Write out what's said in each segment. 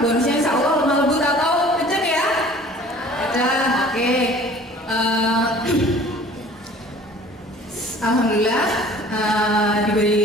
sekarang bonusnya insya Allah lemah lembut atau kenceng ya? Kenceng, oke. Alhamdulillah diberi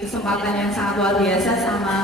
kesempatan yang sangat luar biasa sama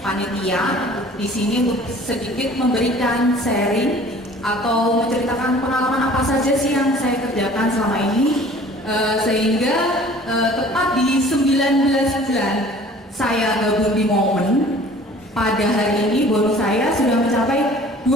panitia di sini untuk sedikit memberikan sharing atau menceritakan pengalaman apa saja sih yang saya kerjakan selama ini, sehingga tepat di 19 bulan saya gabung di Momen, pada hari ini bonus saya sudah mencapai 2,5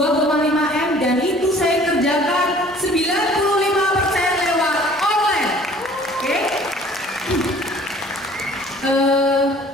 M dan itu saya kerjakan 95% lewat online. Oke?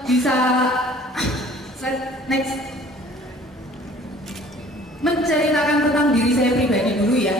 Bisa next. Menceritakan tentang diri saya pribadi dulu ya.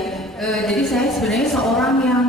Jadi saya sebenarnya seorang yang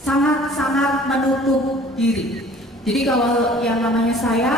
sangat-sangat menutup diri. Jadi kalau yang namanya saya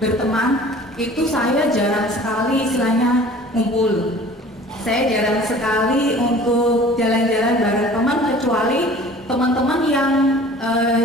berteman, itu saya jarang sekali istilahnya ngumpul. Saya jarang sekali untuk jalan-jalan bareng teman, kecuali teman-teman yang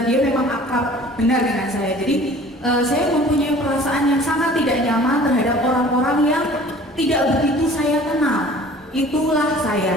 dia memang akrab benar dengan saya. Jadi saya mempunyai perasaan yang sangat tidak nyaman terhadap orang-orang yang tidak begitu saya kenal. Itulah saya.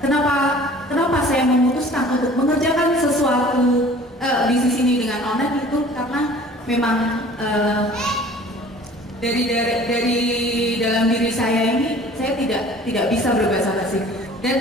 Kenapa saya memutuskan untuk mengerjakan sesuatu bisnis ini dengan online itu karena memang dari dalam diri saya ini saya tidak bisa berbahasa basi. Dan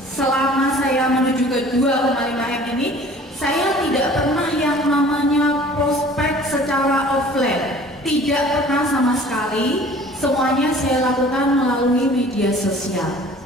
selama saya menuju ke 2,5 M ini, saya tidak pernah yang namanya prospek secara offline, tidak pernah sama sekali. Semuanya saya lakukan melalui media sosial.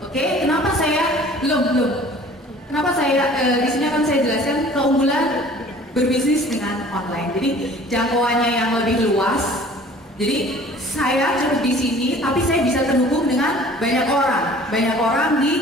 Oke, kenapa saya belum? Kenapa saya di sini akan saya jelaskan keunggulan berbisnis dengan online. Jadi jangkauannya yang lebih luas. Jadi saya cukup di sini, tapi saya bisa terhubung dengan banyak orang di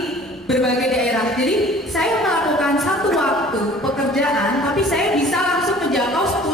berbagai daerah. Jadi saya melakukan satu waktu pekerjaan, tapi saya bisa langsung menjangkau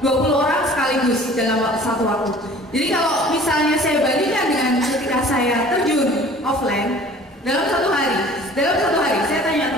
10-20 orang sekaligus dalam satu waktu. Jadi kalau misalnya saya bandingkan dengan ketika saya terjun offline, dalam satu hari saya tanya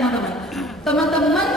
teman-teman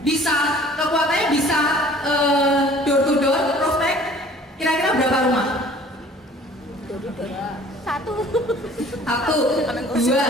bisa kekuatannya bisa door to door prospek kira-kira berapa rumah? Satu, dua,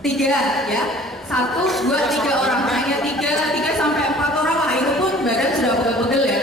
tiga ya, 1, 2, 3 orang, hanya 3 sampai 4 orang lah, itu pun badan sudah pegel-pegel ya.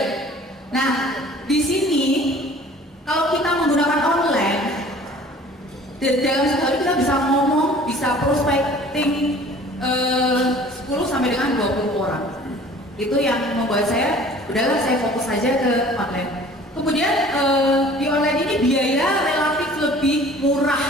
Nah di sini kalau kita menggunakan online, dalam satu hari kita bisa ngomong, bisa prospecting 10 sampai dengan 20 orang. Itu yang membuat saya, udahlah saya fokus saja ke online. Kemudian di online ini biaya relatif lebih murah.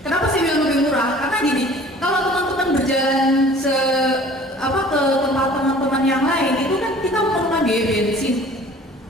Kenapa sih lebih murah? Karena gini, kalau teman-teman berjalan ke tempat teman-teman yang lain, itu kan kita memerlukan biaya bensin.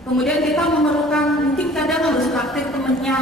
Kemudian kita memerlukan, mungkin kadang harus praktek temennya.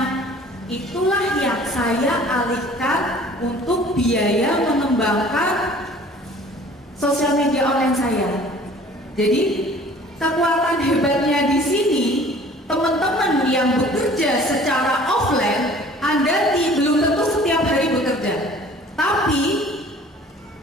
Itulah yang saya alihkan untuk biaya mengembangkan sosial media online saya. Jadi kekuatan hebatnya di sini, teman-teman yang bekerja secara offline, Anda belum tentu setiap hari bekerja. Tapi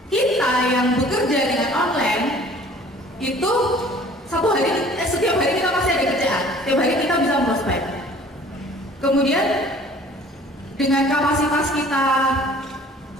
kita yang bekerja dengan online itu setiap hari kita pasti ada kerjaan. Setiap hari kita bisa prospek. Kemudian dengan kapasitas kita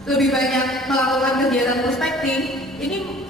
lebih banyak melakukan kegiatan prospecting, ini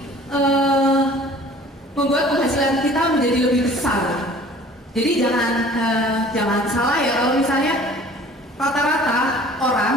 membuat penghasilan kita menjadi lebih besar. Jadi jangan salah ya, kalau misalnya rata-rata orang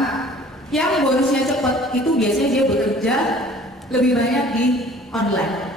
yang bonusnya cepat itu biasanya dia bekerja lebih banyak di online.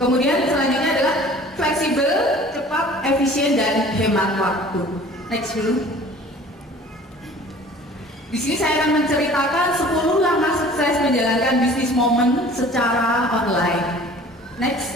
Kemudian selanjutnya adalah fleksibel, cepat, efisien, dan hemat waktu. Next dulu. Di sini saya akan menceritakan 10 langkah sukses menjalankan bisnis Momen secara online. Next.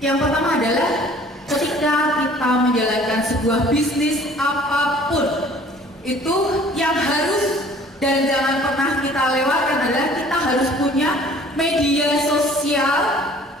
Yang pertama adalah ketika kita menjalankan sebuah bisnis apapun, itu yang harus dan jangan pernah kita lewatkan adalah kita harus punya media sosial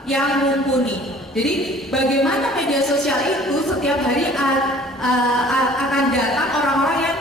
yang mumpuni. Jadi bagaimana media sosial itu setiap hari akan datang orang-orang yang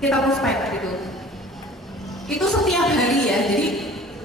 kita prospek gitu. Itu setiap hari ya. Jadi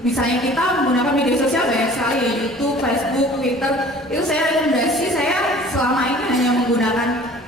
misalnya kita menggunakan media sosial banyak sekali ya, YouTube, Facebook, Twitter. Itu saya rekomendasi saya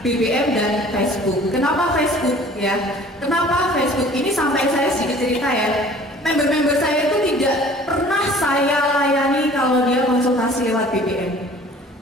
BBM dan Facebook. Kenapa Facebook ya? Kenapa Facebook ini sampai saya sedikit cerita ya. Member-member saya itu tidak pernah saya layani kalau dia konsultasi lewat BBM.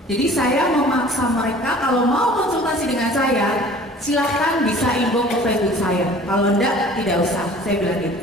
Jadi saya memaksa mereka kalau mau konsultasi dengan saya, silahkan bisa inbox ke Facebook saya. Kalau enggak, tidak usah, saya bilang gitu.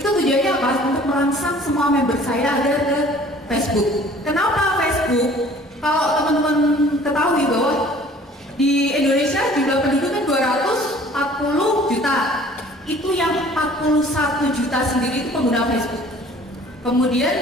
Itu tujuannya apa? Untuk merangsang semua member saya agar ke Facebook. Kenapa Facebook? Kalau teman-teman ketahui bahwa di Indonesia jumlah penduduk kan 240 juta. Itu yang 41 juta sendiri itu pengguna Facebook. Kemudian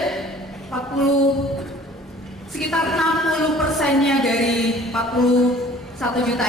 sekitar 60%-nya dari 41 juta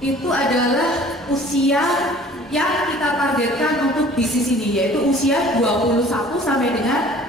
itu adalah usia yang kita targetkan untuk bisnis ini, yaitu usia 21 sampai dengan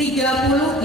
38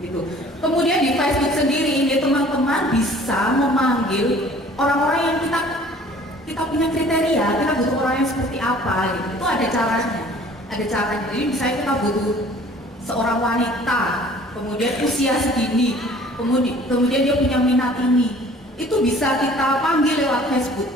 gitu. Kemudian di Facebook sendiri ini teman-teman bisa memanggil orang-orang yang kita punya kriteria, kita butuh orang yang seperti apa gitu. Itu ada caranya. Jadi misalnya kita butuh seorang wanita, kemudian usia segini, kemudian dia punya minat ini, itu bisa kita panggil lewat Facebook.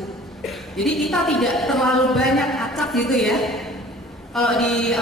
Jadi kita tidak terlalu banyak acak gitu ya. Kalau di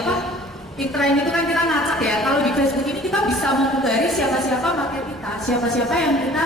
Pinterest itu kan kita ngacak ya. Kalau di Facebook ini kita bisa memugari siapa-siapa market kita, siapa-siapa yang kita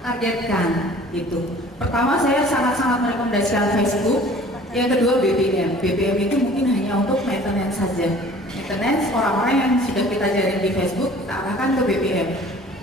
targetkan gitu. Pertama saya sangat-sangat merekomendasikan Facebook. Yang kedua BBM. BBM itu mungkin hanya untuk maintenance saja. Maintenance orang-orang yang sudah kita jaring di Facebook kita arahkan ke BBM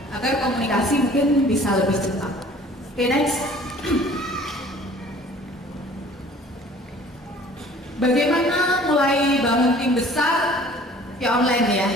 agar komunikasi mungkin bisa lebih cepat. Oke, next. Bagaimana mulai bangun tim besar via online ya?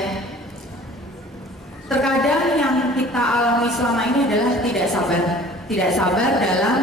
Terkadang yang kita alami selama ini adalah tidak sabar dalam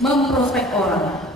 memprospek orang.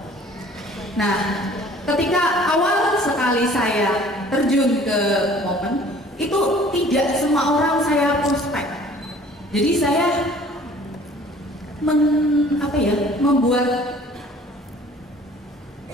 Nah, ketika awal sekali saya terjun ke momen itu tidak semua orang saya prospek. Jadi saya membuat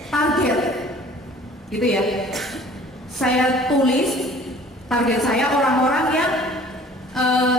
target gitu ya. Saya tulis target saya orang-orang yang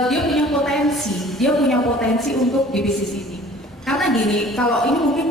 dia punya potensi untuk di bisnis ini. Karena gini, kalau ini mungkin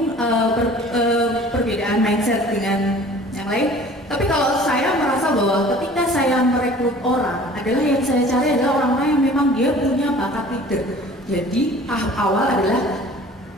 perbedaan mindset dengan yang lain. Tapi kalau saya merasa bahwa ketika saya merekrut orang, adalah yang saya cari adalah orang-orang yang memang dia punya bakat leader. Jadi tahap awal adalah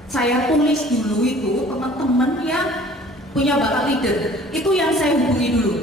saya tulis dulu itu teman-teman yang punya bakat leader. Itu yang saya hubungi dulu.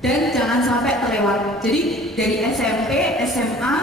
Dan jangan sampai terlewat. Jadi dari SMP, SMA,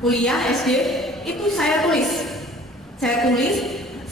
kuliah, SD itu saya tulis.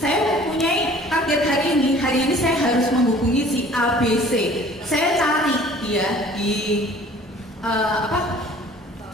Saya mempunyai target hari ini saya harus menghubungi si ABC. Saya cari dia di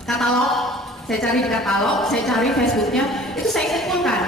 katalog, saya cari di katalog, saya cari Facebooknya, itu saya kumpulkan.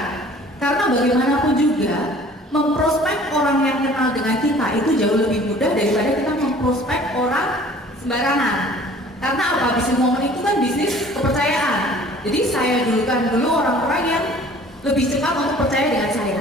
Karena bagaimanapun juga memprospek orang yang kenal dengan kita itu jauh lebih mudah daripada kita memprospek orang sembarangan. Karena apa? Bisnis momen itu kan bisnis kepercayaan. Jadi saya dulukan dulu orang-orang yang lebih cepat untuk percaya dengan saya.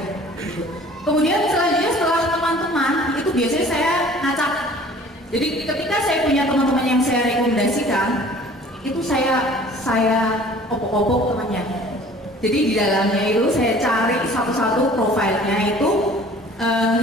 Kemudian selanjutnya setelah teman-teman itu biasanya saya ngacak. Jadi ketika saya punya teman-teman yang saya rekomendasikan, itu saya opok-opok temannya. Jadi di dalamnya itu saya cari satu-satu profilnya itu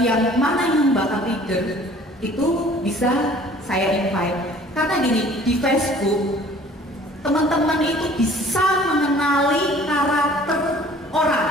yang mana yang bakat leader itu bisa saya invite. Karena gini, di Facebook teman-teman itu bisa mengenali karakter orang.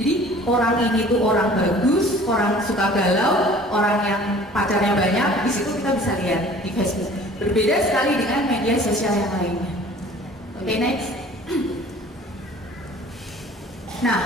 Jadi orang ini tuh orang bagus, orang suka galau, orang yang pacarnya banyak, di situ kita bisa lihat di Facebook. Berbeda sekali dengan media sosial yang lainnya. Oke, next. Nah,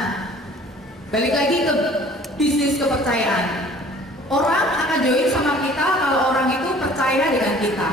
balik lagi ke bisnis kepercayaan. Orang akan join sama kita kalau orang itu percaya dengan kita.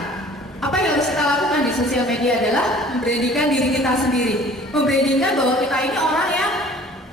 Apa yang harus kita lakukan di sosial media adalah membrandingkan diri kita sendiri. Membrandingkan bahwa kita ini orang yang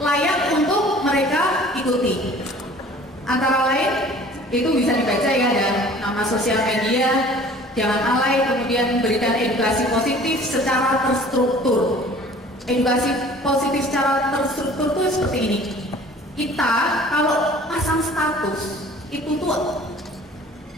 layak untuk mereka ikuti. Antara lain, itu bisa dibaca ya, ada nama sosial media, jangan alay, kemudian berikan edukasi positif secara terstruktur. Edukasi positif secara terstruktur itu seperti ini. Kita kalau pasang status itu tuh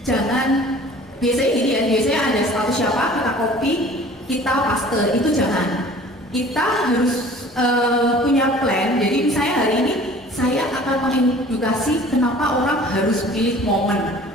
jangan biasanya gini ya, biasanya ada status siapa kita copy, kita paste, itu jangan. Kita harus punya plan. Jadi misalnya hari ini saya akan mengedukasi kenapa orang harus pilih momen.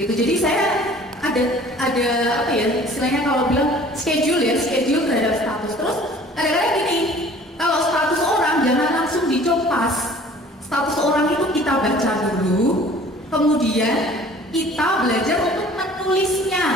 Gitu. Jadi saya ada apa ya, istilahnya kalau bilang schedule terhadap status. Terus kadang-kadang gini, kalau status orang jangan langsung dicompas. Status orang itu kita baca dulu, kemudian kita belajar untuk menulisnya.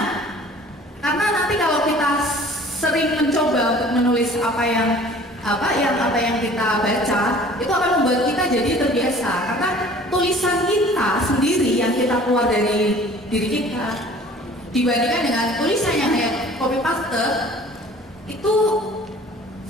Karena nanti kalau kita sering mencoba untuk menulis apa yang kita baca, itu akan membuat kita jadi terbiasa. Karena tulisan kita sendiri yang kita keluar dari diri kita dibandingkan dengan tulisan yang kayak copy paste, itu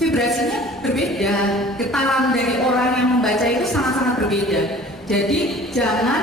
vibrasinya berbeda. Getaran dari orang yang membaca itu sangat-sangat berbeda. Jadi jangan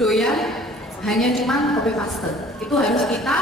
doyan hanya cuma copy paste. Itu harus kita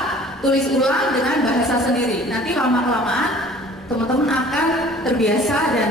tulis ulang dengan bahasa sendiri. Nanti lama-kelamaan teman-teman akan terbiasa dan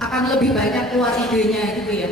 akan lebih banyak keluar idenya gitu ya.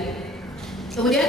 Kemudian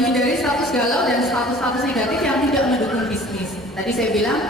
hindari status galau dan status-status negatif yang tidak mendukung bisnis. Tadi saya bilang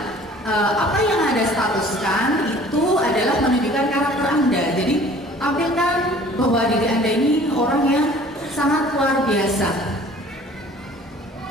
apa yang Anda statuskan itu adalah menunjukkan karakter Anda. Jadi tampilkan bahwa diri Anda ini orang yang sangat luar biasa.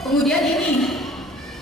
Kemudian ini,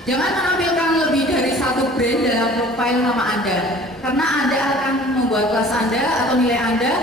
jangan menampilkan lebih dari satu brand dalam profil nama Anda, karena Anda akan membuat kelas Anda atau nilai Anda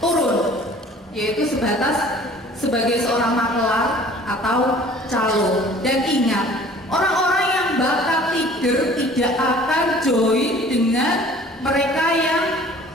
turun, yaitu sebatas sebagai seorang maklar atau calo. Dan ingat, orang-orang yang bakal leader tidak akan join dengan mereka yang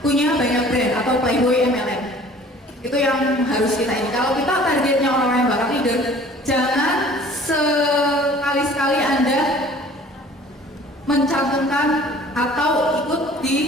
punya banyak brand atau playboy MLM. Itu yang harus kita ini. Kalau kita targetnya orang-orang yang bakal leader, jangan sekali-sekali Anda mencantumkan atau ikut di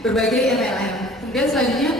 berbagai MLM. Kemudian selanjutnya,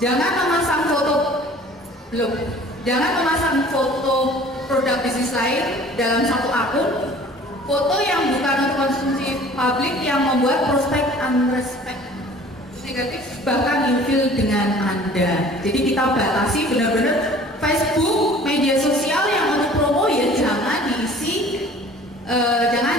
jangan memasang foto produk bisnis lain dalam satu akun, foto yang bukan untuk konsumsi publik yang membuat prospek unrespect negatif bahkan ilfil dengan Anda. Jadi kita batasi benar-benar Facebook, media sosial yang untuk promo ya jangan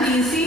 diisi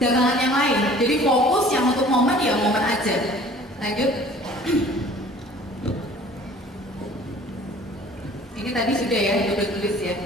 dagangan yang lain. Jadi fokus yang untuk momen ya momen aja. Lanjut. Ini tadi sudah ya, udah tulis ya.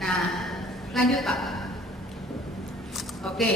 Nah, lanjut Pak. Oke,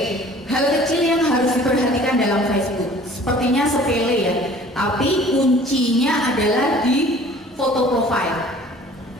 hal kecil yang harus diperhatikan dalam Facebook. Sepertinya sepele ya, tapi kuncinya adalah di foto profil.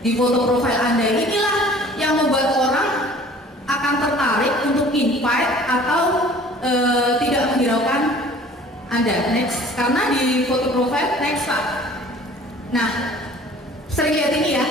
Di foto profil Anda inilah yang membuat orang akan tertarik untuk invite atau tidak menghiraukan Anda. Next, karena di foto profil next Pak. Nah, sering lihat ini ya,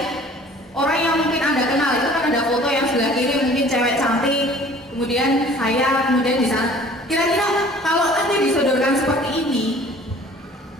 orang yang mungkin Anda kenal itu kan ada foto yang sebelah kiri mungkin cewek cantik, kemudian saya, kemudian di sana. Kira-kira kalau Anda disodorkan seperti ini,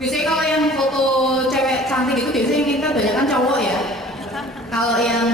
biasanya kalau yang foto cewek cantik itu biasanya yang kita banyak kan cowok ya. Kalau yang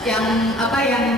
yang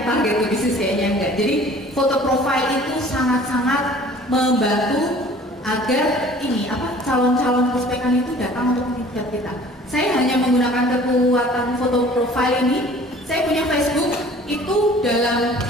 target bisnis kayaknya enggak. Jadi foto profile itu sangat-sangat membantu agar ini calon-calon prospekan itu datang untuk melihat kita. Saya hanya menggunakan kekuatan foto profile ini. Saya punya Facebook itu dalam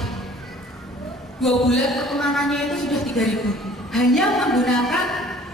2 bulan pertemanannya itu sudah 3.000. Hanya menggunakan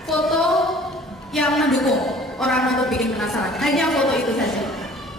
foto yang mendukung orang untuk bikin penasaran. Hanya foto itu saja.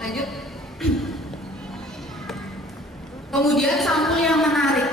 Lanjut. Kemudian sampul yang menarik.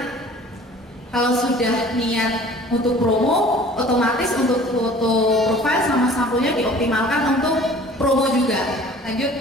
Kalau sudah niat untuk promo, otomatis untuk foto profil sama sampulnya dioptimalkan untuk promo juga. Lanjut.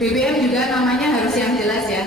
BBM juga namanya harus yang jelas ya.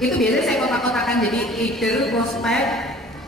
Itu biasanya saya kotak-kotakan, jadi leader, prospek,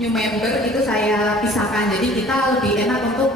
new member itu saya pisahkan. Jadi kita lebih enak untuk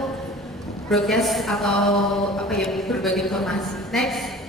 broadcast atau berbagi informasi. Next.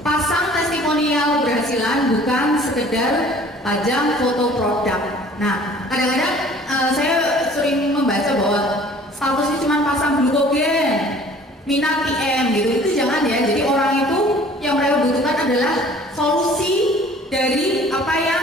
Pasang testimonial keberhasilan bukan sekedar pajang foto produk. Nah, kadang-kadang saya sering membaca bahwa statusnya cuma pasang glukogen, minat PM gitu. Itu jangan ya. Jadi orang itu yang mereka butuhkan adalah solusi dari apa yang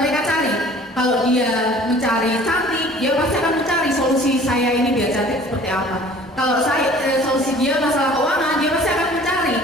mereka cari. Kalau dia mencari cantik, dia pasti akan mencari solusi saya ini biar cantik seperti apa. Kalau solusi dia masalah keuangan, dia pasti akan mencari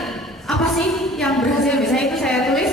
apa sih yang berhasil. Misalnya itu saya tulis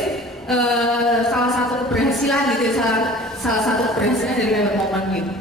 salah satu keberhasilan gitu, salah satu keberhasilan dari momen gitu.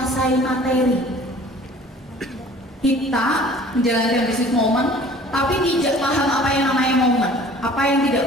menguasai materi. Kita menjalankan bisnis momen, tapi tidak paham apa yang namanya momen, tidak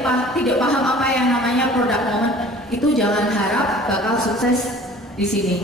paham apa yang namanya produk momen, itu jangan harap bakal sukses di sini.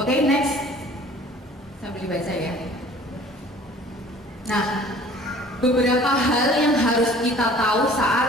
Oke, next, sambil dibaca ya. Nah, beberapa hal yang harus kita tahu saat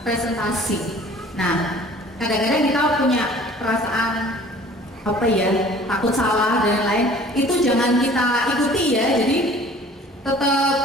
presentasi. Nah, kadang-kadang kita punya perasaan takut salah dan lain-lain. Itu jangan kita ikuti ya. Jadi tetap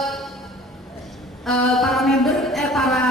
para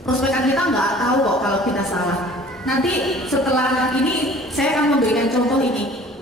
prospekan kita nggak tahu kok kalau kita salah. Nanti setelah ini saya akan memberikan contoh ini,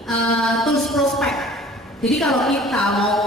tools prospek. Jadi kalau kita mau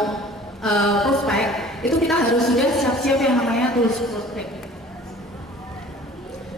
prospek, itu kita harus sudah siap-siap yang namanya tools prospek.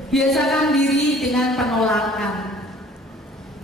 Biasakan diri dengan penolakan.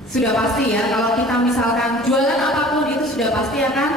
Sudah pasti ya, kalau kita misalkan jualan apapun itu sudah pasti akan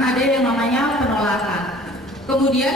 ada yang namanya penolakan. Kemudian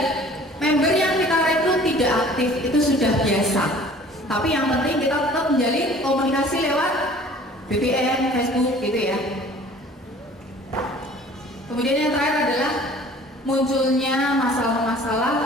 member yang kita rekrut tidak aktif, itu sudah biasa. Tapi yang penting kita tetap menjalin komunikasi lewat BBM, Facebook gitu ya. Kemudian yang terakhir adalah munculnya masalah-masalah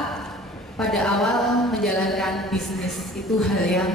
pada awal menjalankan bisnis. Itu hal yang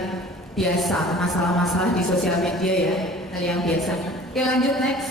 biasa, masalah-masalah di sosial media ya, hal yang biasa. Oke, lanjut next.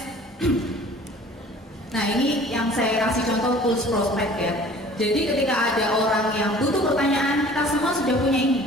Nah, ini yang saya kasih contoh tools prospek ya. Jadi ketika ada orang yang butuh pertanyaan, kita semua sudah punya ini.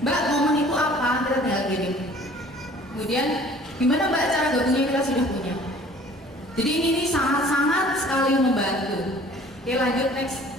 Mbak, momen itu apa? Kita tinggal kirim. Kemudian, gimana Mbak cara gabungnya? Kita sudah punya. Jadi ini sangat-sangat sekali membantu. Oke, lanjut next.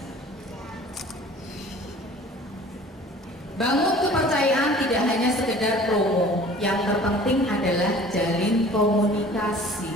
Bangun kepercayaan tidak hanya sekedar promo, yang terpenting adalah jalin komunikasi.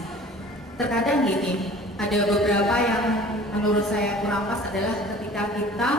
Terkadang gini, ada beberapa yang menurut saya kurang pas adalah ketika kita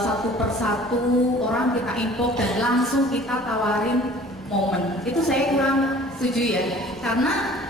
satu persatu orang kita info dan langsung kita tawarin momen. Itu saya kurang setuju ya, karena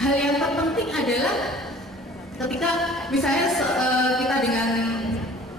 hal yang terpenting adalah ketika misalnya kita dengan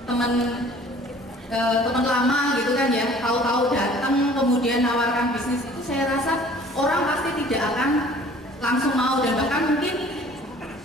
teman lama gitu kan ya, tahu-tahu datang kemudian nawarkan bisnis, itu saya rasa orang pasti tidak akan langsung mau dan bahkan mungkin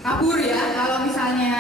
kabur ya kalau misalnya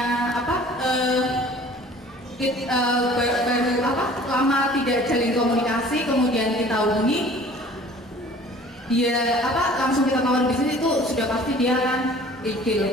baru lama tidak jalin komunikasi kemudian kita hubungi dia langsung kita tawarin bisnis, itu sudah pasti dia akan ilfil.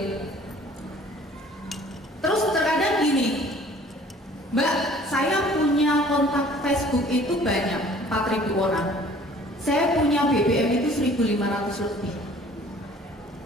Terus terkadang gini, Mbak, saya punya kontak Facebook itu banyak, 4.000 orang. Saya punya BBM itu 1.500 lebih.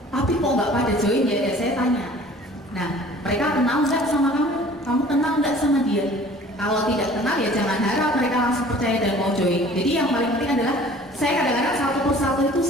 Tapi kok nggak pada join ya? Saya tanya. Nah, mereka kenal nggak sama kamu? Kamu kenal nggak sama dia? Kalau tidak kenal ya jangan harap mereka langsung percaya dan mau join. Jadi yang paling penting adalah saya kadang-kadang satu persatu itu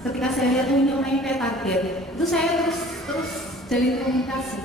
ketika saya lihat ini orangnya kayak target, itu saya terus jalin komunikasi.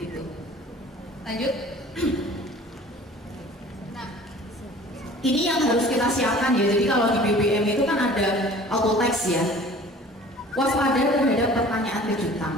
Gitu. Lanjut. Nah, ini yang harus kita siapkan ya. Jadi kalau di BBM itu kan ada auto text ya. Waspada terhadap pertanyaan kejutan.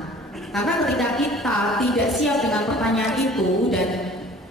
Karena ketika kita tidak siap dengan pertanyaan itu dan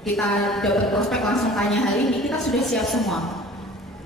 kita dapat prospek langsung tanya hal ini, kita sudah siap semua.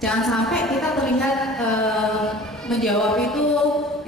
Jangan sampai kita terlihat menjawab itu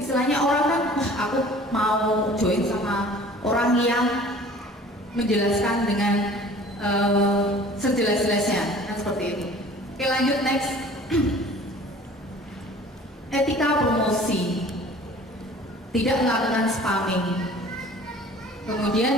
istilahnya orang kan, aku mau join sama orang yang menjelaskan dengan sejelas-jelasnya, kan seperti itu. Oke, lanjut next. Etika promosi, tidak melakukan spamming. Kemudian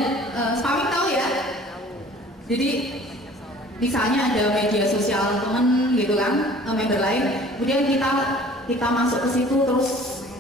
spamming tahu ya? Jadi misalnya ada media sosial temen gitu kan, member lain, kemudian kita masuk ke situ terus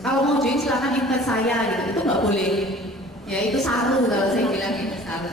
kalau mau join silahkan invite saya gitu, itu nggak boleh. Ya itu saru kalau saya bilang itu saru.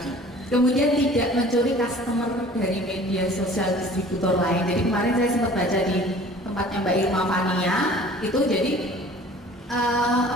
Kemudian tidak mencuri customer dari media sosial distributor lain. Jadi kemarin saya sempat baca di tempatnya Mbak Irma Fania itu, jadi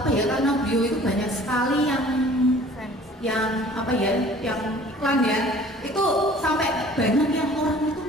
karena beliau itu banyak sekali yang iklan ya, itu sampai banyak yang orang itu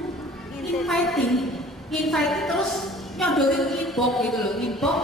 inviting terus nyodorin inbox gitu loh, inbox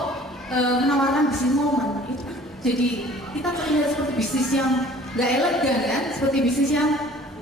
menawarkan bisnis momen itu. Jadi kita terlihat seperti bisnis yang nggak elegan kan, seperti bisnis yang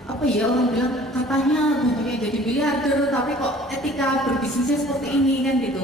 orang bilang katanya bentuknya jadi miliarder tapi kok etika berbisnisnya seperti ini kan gitu.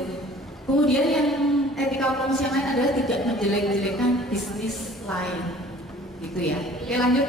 Kemudian yang etika promosi yang lain adalah tidak menjelek-jelekan bisnis lain, gitu ya. Oke, lanjut.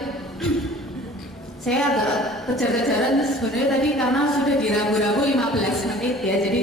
Saya agak kejar-kejaran sebenarnya tadi karena sudah diragu-ragu 15 menit ya, jadi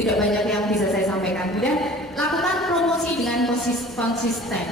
tidak banyak yang bisa saya sampaikan. Kemudian lakukan promosi dengan konsisten.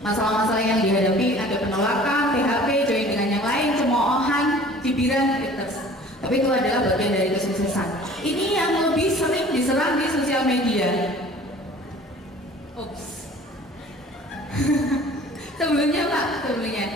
Masalah-masalah yang dihadapi ada penolakan, PHP, join dengan yang lain, cemoohan, cibiran, haters. Tapi itu adalah bagian dari kesuksesan. Ini yang lebih sering diserang di sosial media. Oops. Sebelumnya Pak, sebelumnya.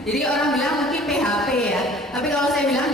Jadi orang bilang mungkin PHP ya. Tapi kalau saya bilang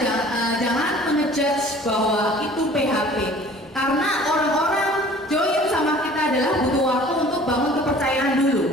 jangan mengejudge bahwa itu PHP. Karena orang-orang join sama kita adalah butuh waktu untuk bangun kepercayaan dulu.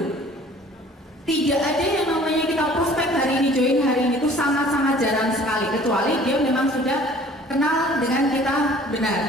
Tidak ada yang namanya kita prospek hari ini, join hari ini, itu sangat-sangat jarang sekali, kecuali dia memang sudah kenal dengan kita benar.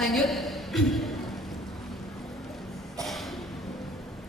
Lanjut.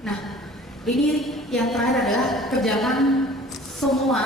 Nah, ini yang terakhir adalah kerjakan semua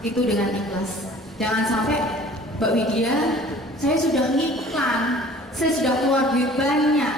itu dengan ikhlas. Jangan sampai Mbak Widya, saya sudah ngiklan, saya sudah keluar duit banyak,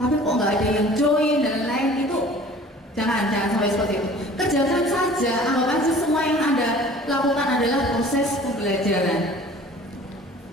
tapi kok nggak ada yang join dan lain itu. Jangan sampai seperti itu. Kerjakan saja, anggap aja semua yang Anda lakukan adalah proses pembelajaran.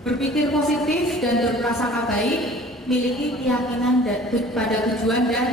Berpikir positif dan berprasangka baik, miliki keyakinan pada tujuan dan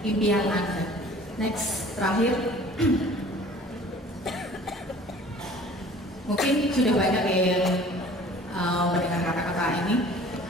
impian Anda. Next, terakhir. Mungkin sudah banyak yang mendengar kata-kata ini.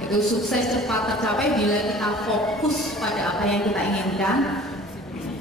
Itu sukses cepat tercapai bila kita fokus pada apa yang kita inginkan,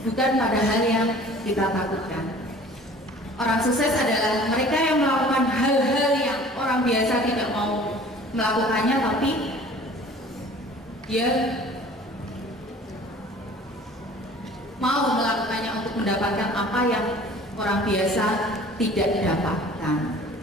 bukan pada hal yang kita takutkan. Orang sukses adalah mereka yang melakukan hal-hal yang orang biasa tidak mau melakukannya, tapi dia mau melakukannya untuk mendapatkan apa yang orang biasa tidak dapatkan.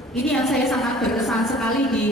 Ini yang saya sangat berkesan sekali di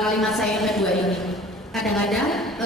kalimat saya yang kedua ini. Kadang-kadang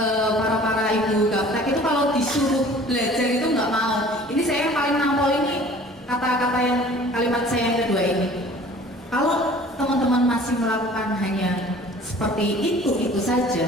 para ibu gaptek itu kalau disuruh belajar itu nggak mau. Ini saya yang paling nampol ini kata-kata yang kalimat saya yang kedua ini. Kalau teman-teman masih melakukan hanya seperti itu saja,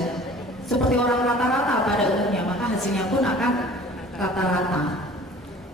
seperti orang rata-rata pada umumnya, maka hasilnya pun akan rata-rata.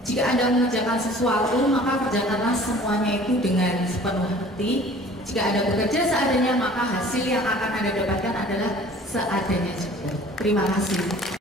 Jika Anda mengerjakan sesuatu, maka kerjakanlah semuanya itu dengan sepenuh hati. Jika Anda bekerja seadanya, maka hasil yang akan Anda dapatkan adalah seadanya juga. Terima kasih.